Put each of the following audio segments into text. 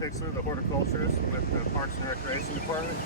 Pixler, the horticulturist with the Parks and Recreation Department.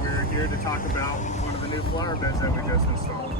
We're here to talk about one of the new flower beds that we just installed.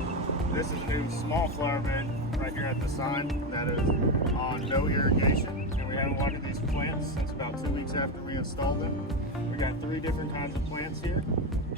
This is a new small flower bed right here at the sign that is on no irrigation, and we haven't watered these plants since about 2 weeks after we installed them. We got 3 different kinds of plants here.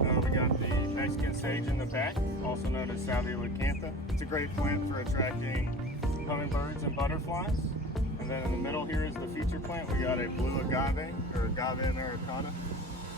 We got the Mexican sage in the back, also known as Salvia leucantha. It's a great plant for attracting hummingbirds and butterflies. And then in the middle here is the feature plant. We got a blue agave, or Agave americana.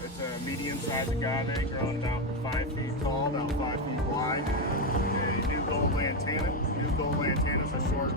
It's a medium-sized agave, growing about 5 feet tall, about 5 feet wide. A new Gold Lantana. New Gold Lantana is a short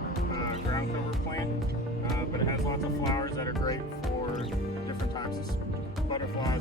ground cover plant, but it has lots of flowers that are great for different types of butterflies